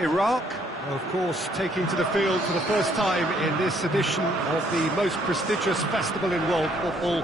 Iraq, of course, taking to the field for the first time in this edition of the most prestigious festival in world football.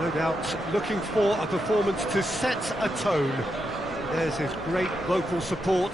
No doubt looking for a performance to set a tone. There's his great local support.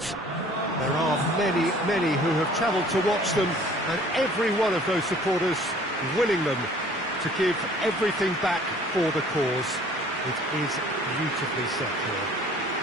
There are many, many who have travelled to watch them, and every one of those supporters willing them to give everything back for the cause. It is beautifully set here.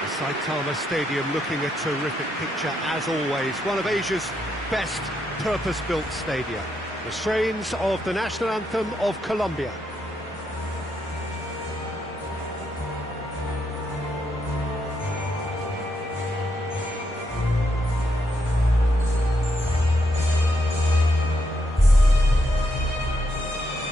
The Saitama Stadium looking a terrific picture as always. One of Asia's best purpose-built stadia. The strains of the national anthem of Colombia.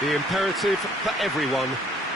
The imperative for everyone,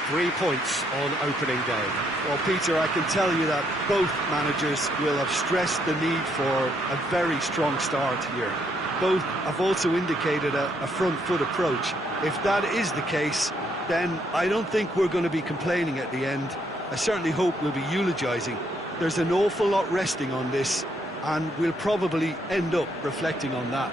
3 points on opening day. Well, Peter, I can tell you that both managers will have stressed the need for a very strong start here. Both have also indicated a front foot approach. If that is the case, then I don't think we're going to be complaining at the end. I certainly hope we'll be eulogising. There's an awful lot resting on this, and we'll probably end up reflecting on that.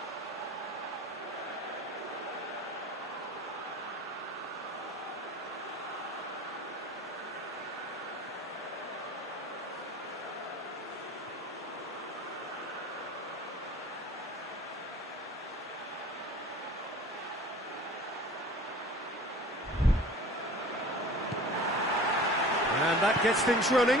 And that gets things running.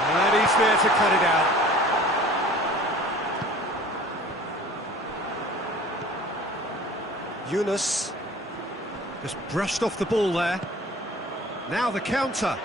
And he's there to cut it out. Yunus just brushed off the ball there. Now the counter.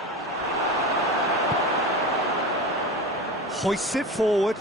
Hoists it forward.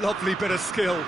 Lovely bit of skill.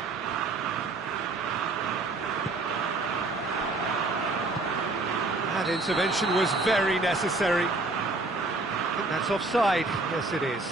That intervention was very necessary. I think that's offside. Yes, it is.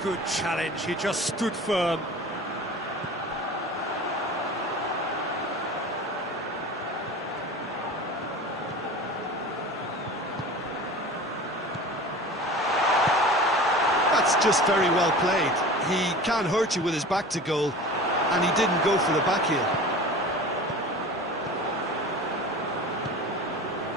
Good challenge, he just stood firm. That's just very well played. He can't hurt you with his back to goal, and he didn't go for the back heel.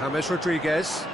James Rodriguez.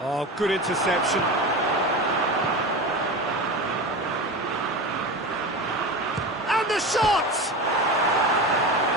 Oh, good interception. And the shot!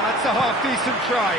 That's a half-decent try.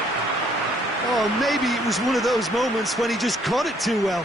Oh, maybe it was one of those moments when he just caught it too well.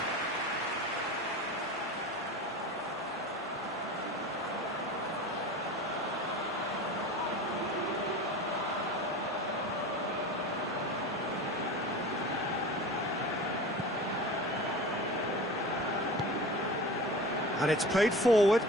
And it's played forward.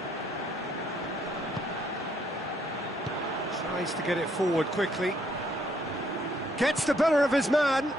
Tries to get it forward quickly. Gets the better of his man.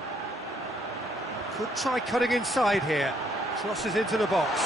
Could try cutting inside here. Crosses into the box.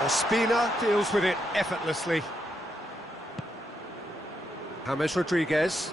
Ospina deals with it effortlessly. James Rodriguez.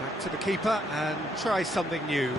Back to the keeper and tries something new.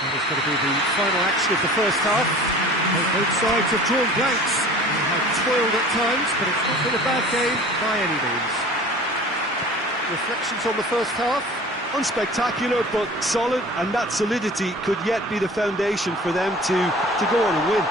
That is going to be the final action of the first half. Both sides have drawn blanks. They have toiled at times, but it's not been a bad game by any means. Reflections on the first half? Unspectacular but solid, and that solidity could yet be the foundation for them to go on and win.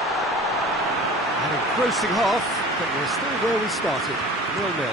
An engrossing half, but we're still where we started, 0-0.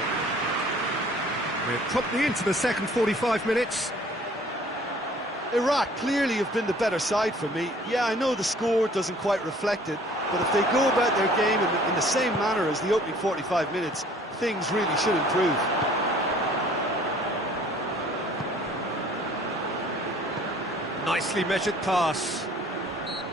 We're promptly into the second 45 minutes. Iraq clearly have been the better side for me. Yeah, I know the score doesn't quite reflect it, but if they go about their game in the same manner as the opening 45 minutes, things really should improve. Nicely measured pass.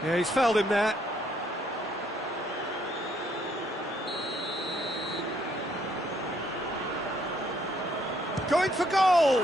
Yeah, he's fouled him there. Going for goal!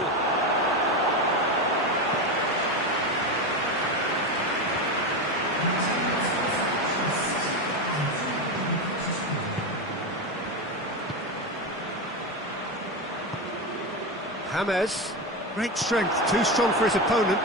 James, great strength, too strong for his opponent.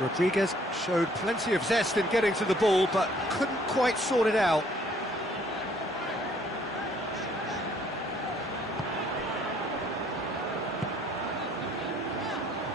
Rodriguez showed plenty of zest in getting to the ball, but couldn't quite sort it out.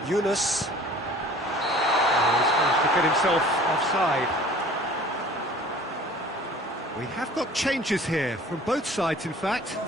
Yunus. Oh, he's managed to get himself offside. We have got changes here, from both sides in fact.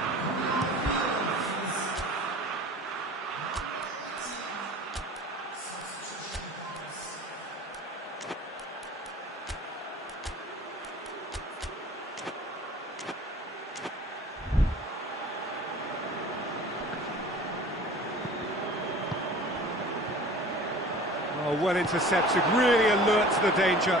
Oh, well intercepted, really alert to the danger.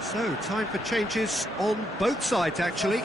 So, time for changes on both sides, actually.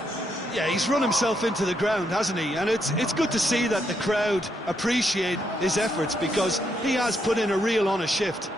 Yeah, he's run himself into the ground, hasn't he? And it's good to see that the crowd appreciate his efforts, because he has put in a real honest shift.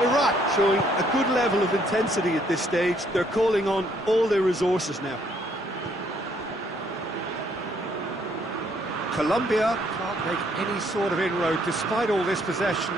Iraq showing a good level of intensity at this stage. They're calling on all their resources now. Colombia can't make any sort of inroad despite all this possession.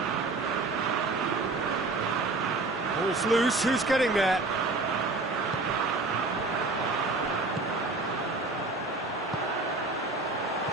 Ball's loose, who's getting there?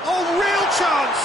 Oh, real chance!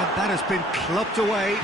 And that has been clubbed away.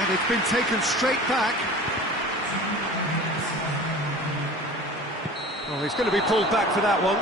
And it's been taken straight back. Well, he's going to be pulled back for that one.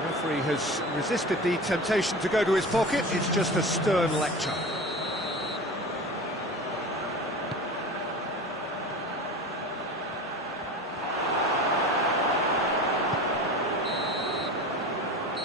The referee has resisted the temptation to go to his pocket. It's just a stern lecture.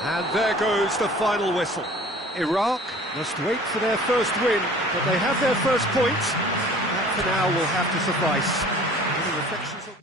And there goes the final whistle. Iraq must wait for their first win, but they have their first point. That for now will have to suffice. Any reflections on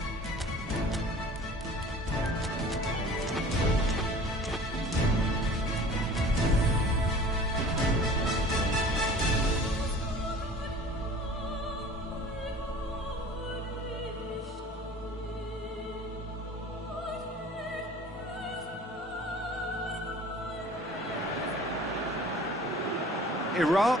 Iraq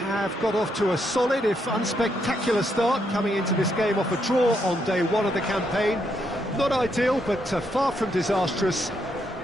have got off to a solid, if unspectacular start, coming into this game off a draw on day one of the campaign. Not ideal, but far from disastrous,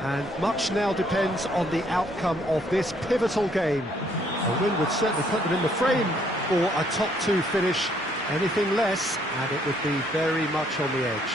and much now depends on the outcome of this pivotal game. A win would certainly put them in the frame for a top two finish. Anything less, and it would be very much on the edge.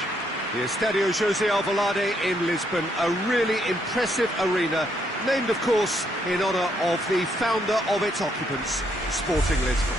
The Estadio José Alvalade in Lisbon, a really impressive arena, named, of course, in honour of the founder of its occupants, Sporting Lisbon.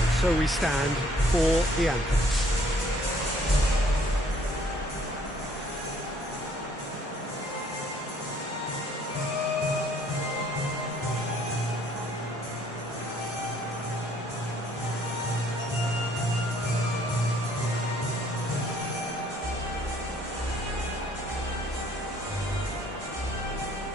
And so we stand for the anthem.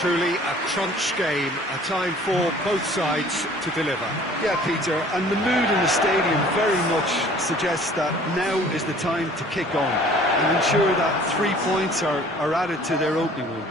Truly a crunch game, a time for both sides to deliver. Yeah, Peter, and the mood in the stadium very much suggests that now is the time to kick on and ensure that 3 points are added to their opening one.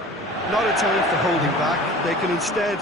Not a time for holding back. They can instead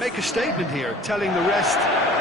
make a statement here, telling the rest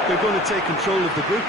they're going to take control of the group.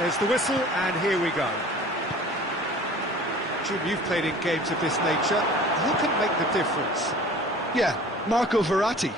There's the whistle, and here we go. Jim, you've played in games of this nature. Who can make the difference? Yeah, Marco Verratti.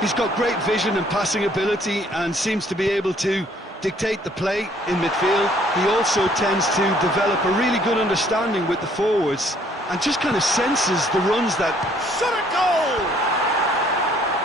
He's got great vision and passing ability and seems to be able to dictate the play in midfield. He also tends to develop a really good understanding with the forwards and just kind of senses the runs that... Shot a goal!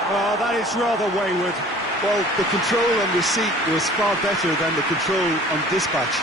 Oh, that is rather wayward. Well, the control on receipt was far better than the control on dispatch.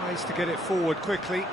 Tries to get it forward quickly.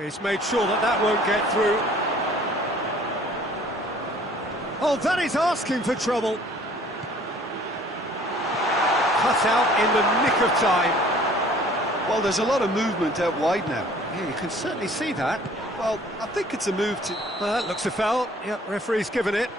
He's made sure that that won't get through. Oh, that is asking for trouble. Cut out in the nick of time. Well, there's a lot of movement out wide now. Yeah, you can certainly see that. Well, I think it's a move to... Well, that looks a foul. Yep, referee's given it.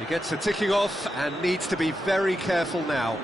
He gets a ticking off and needs to be very careful now.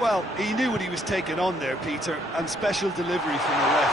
Well, he knew what he was taking on there, Peter, and special delivery from the ref.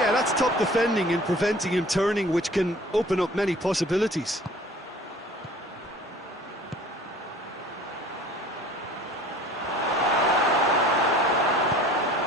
Yeah, that's top defending and preventing him turning, which can open up many possibilities.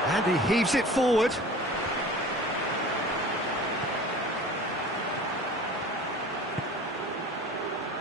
And he heaves it forward.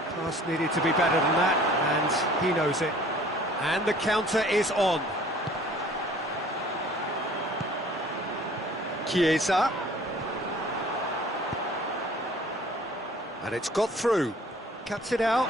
Pass needed to be better than that, and he knows it. And the counter is on. Chiesa. And it's got through. Cuts it out.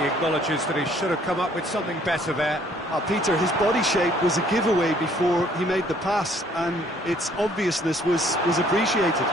He acknowledges that he should have come up with something better there. Peter, his body shape was a giveaway before he made the pass, and its obviousness was appreciated.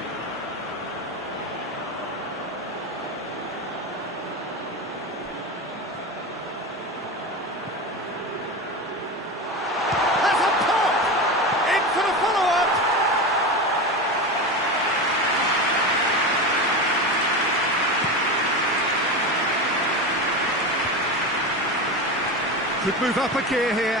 Could move up a gear here.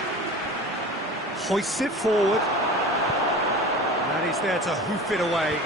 Hoists it forward. And he's there to hoof it away.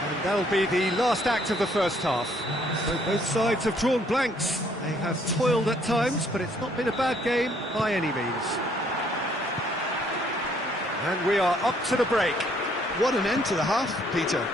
And that'll be the last act of the first half. So both sides have drawn blanks. They have toiled at times, but it's not been a bad game by any means. And we are up to the break. What an end to the half, Peter.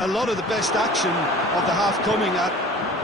A lot of the best action of the half coming at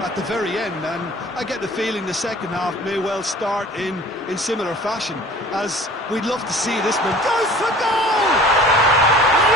at the very end, and I get the feeling the second half may well start in similar fashion, as we'd love to see this one. Goes for goal!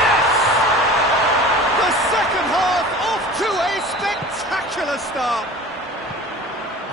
Yes! The second half off to a spectacular start.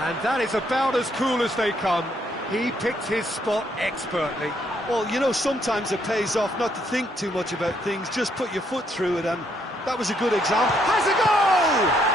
And that is about as cool as they come. He picked his spot expertly. Well, you know, sometimes it pays off not to think too much about things, just put your foot through it, and that was a good example. Has a goal!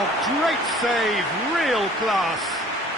Oh, great save, real class.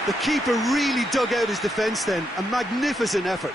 The keeper really dug out his defence then, a magnificent effort.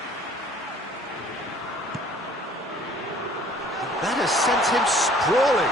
That has sent him sprawling.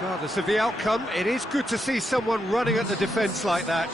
Regardless of the outcome, it is good to see someone running at the defence like that.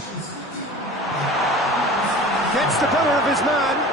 Gets the better of his man.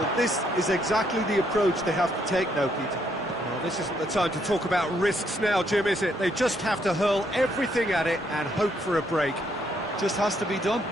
But this is exactly the approach they have to take now, Peter. Well, this isn't the time to talk about risks now, Jim, is it? They just have to hurl everything at it and hope for a break. Just has to be done.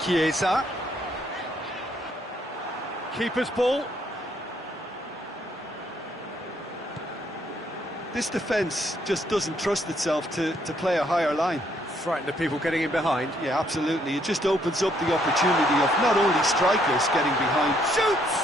Chiesa. Keeper's ball. This defence just doesn't trust itself to play a higher line. Frightened of people getting in behind. Yeah, absolutely. It just opens up the opportunity of not only strikers getting behind. Shoots!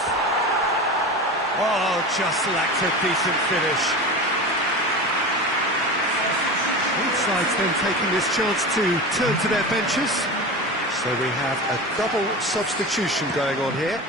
Oh, just lacked a decent finish. Both sides then taking this chance to turn to their benches. So we have a double substitution going on here.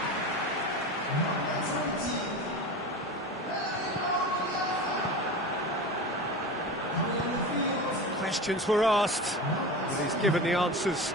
Questions were asked, but he's given the answers.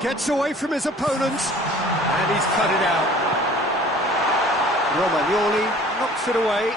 Gets away from his opponent, and he's cut it out. Romagnoli knocks it away.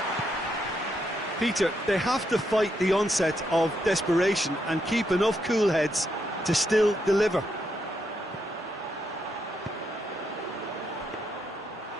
Peter, they have to fight the onset of desperation and keep enough cool heads to still deliver.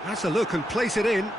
Has a look and plays it in.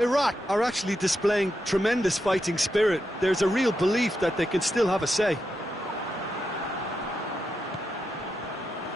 Iraq are actually displaying tremendous fighting spirit. There's a real belief that they can still have a say.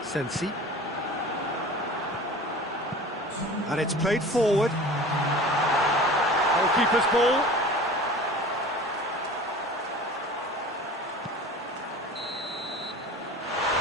Sensi. And it's played forward. Goalkeeper's ball.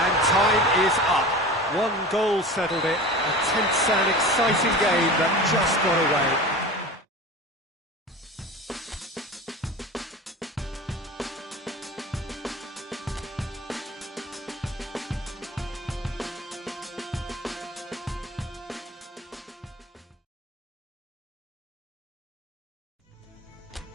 And time is up. One goal settled it. A tense and exciting game that just got away.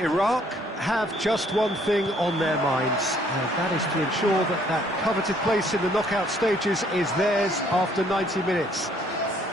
Iraq have just one thing on their minds, and that is to ensure that that coveted place in the knockout stages is theirs after 90 minutes.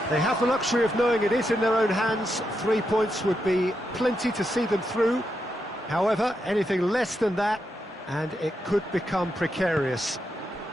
They have the luxury of knowing it is in their own hands. 3 points would be plenty to see them through. However, anything less than that, and it could become precarious.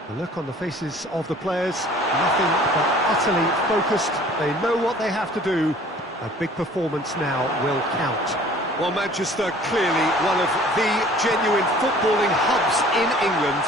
The look on the faces of the players, nothing but utterly focused. They know what they have to do. A big performance now will count. Well, Manchester, clearly one of the genuine footballing hubs in England.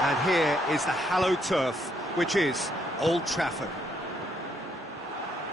And here is the hallowed turf, which is Old Trafford.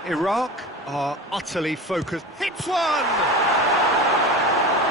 Iraq are utterly focused. Hits one!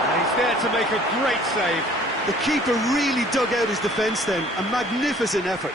And he's there to make a great save. The keeper really dug out his defence then, a magnificent effort.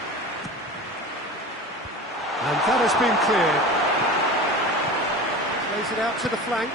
And that has been cleared. Plays it out to the flank.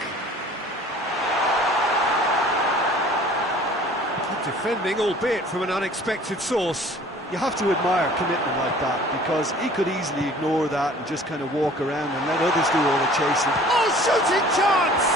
Good defending, albeit from an unexpected source. You have to admire commitment like that, because he could easily ignore that and just kind of walk around and let others do all the chasing. Oh, shooting chance!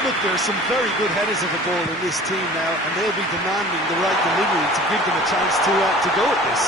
Look, there's some very good headers of the ball in this team now, and they'll be demanding the right delivery to give them a chance to go at this.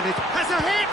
And it has a hit!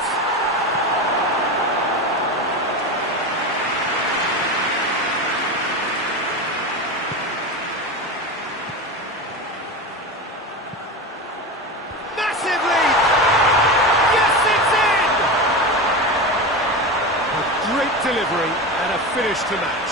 finish to match.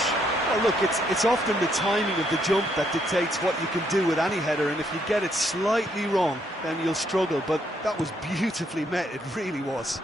Well, look, it's often the timing of the jump that dictates what you can do with any header, and if you get it slightly wrong, then you'll struggle, but that was beautifully met, it really was.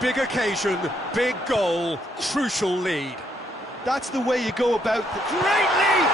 Big occasion, big goal, crucial lead. That's the way you go about the... Great lead!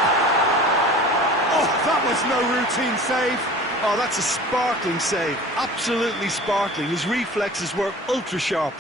Oh, that was no routine save. Oh, that's a sparkling save, absolutely sparkling. His reflexes were ultra sharp.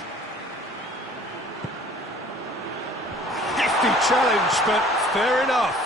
Hefty challenge, but fair enough.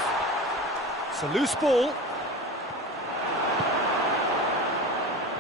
It's a loose ball.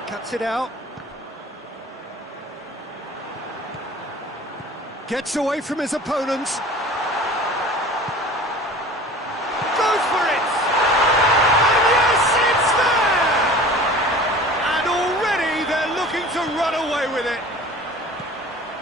Cuts it out. Gets away from his opponents. Goes for it! And yes, it's there! And already they're looking to run away with it.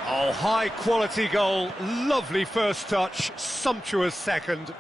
Oh, high-quality goal, lovely first touch, sumptuous second.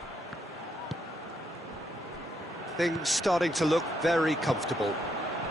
Things starting to look very comfortable.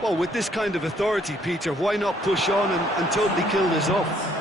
Well, with this kind of authority, Peter, why not push on and totally kill this off?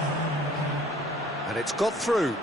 And it's got through.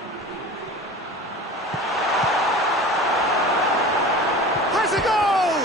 Has a goal!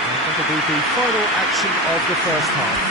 And that'll be the final action of the first half.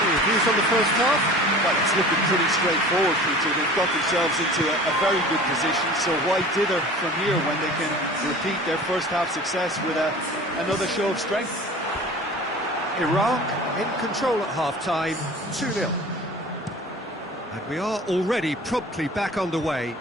So your views on the first half? Well, it's looking pretty straightforward, Peter. They've got themselves into a very good position, so why dither from here when they can repeat their first half success with another show of strength? Iraq in control at half-time, 2-0. And we are already promptly back underway.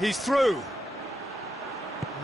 He's through.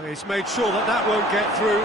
He's made sure that that won't get through.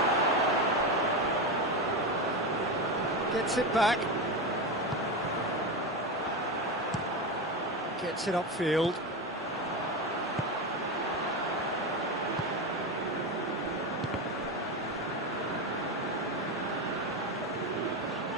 Gets it back. Gets it upfield.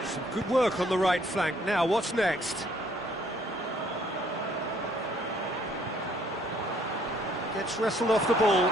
Some good work on the right flank. Now, what's next? Gets wrestled off the ball.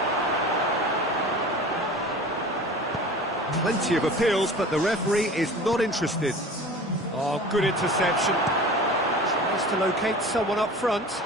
Plenty of appeals, but the referee is not interested. Oh, good interception. Tries to locate someone up front.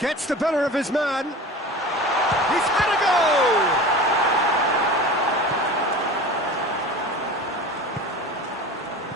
Gets the better of his man. He's had a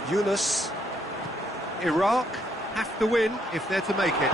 goal! Yunus. Iraq have to win if they're to make it.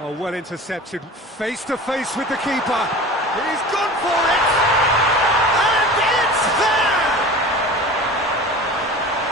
Oh, well intercepted. Face to face with the keeper. He's gone for it! And it's there!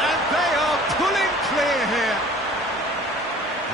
And they are pulling clear here.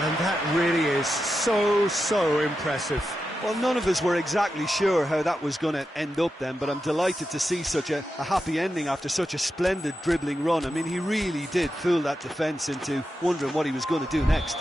And that really is so impressive. Well, none of us were exactly sure how that was going to end up then, but I'm delighted to see such a happy ending after such a splendid dribbling run. I mean, he really did fool that defence into wondering what he was going to do next.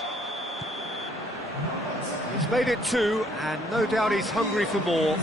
He's made it 2, and no doubt he's hungry for more.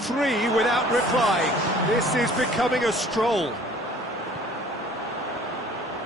3 without reply. This is becoming a stroll.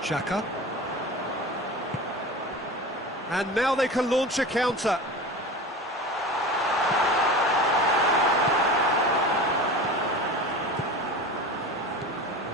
Xhaka. And now they can launch a counter.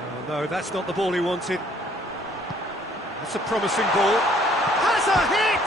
Oh no, that's not the ball he wanted. That's a promising ball. Has a hit!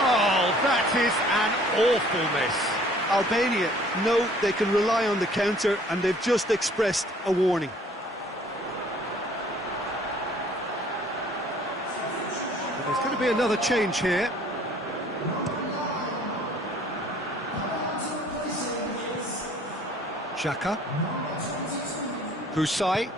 Oh, that is an awful miss. Albania know they can rely on the counter, and they've just expressed a warning. There's going to be another change here. Xhaka. Husai.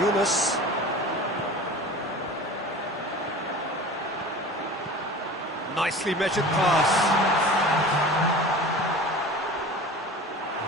Yunus. Nicely measured pass.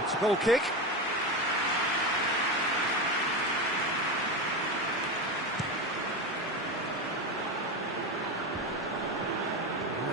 It's a goal kick.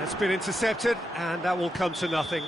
It's been intercepted, and that will come to nothing.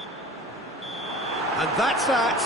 And that's that.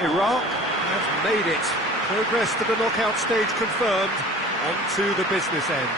Iraq have made it. Progress to the knockout stage confirmed. On to the business end.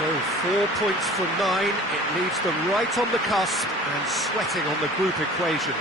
So 4 points from 9. It leaves them right on the cusp and sweating on the group equation.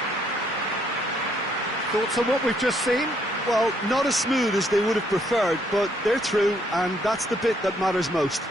Thoughts on what we've just seen? Well, not as smooth as they would have preferred, but they're through, and that's the bit that matters most.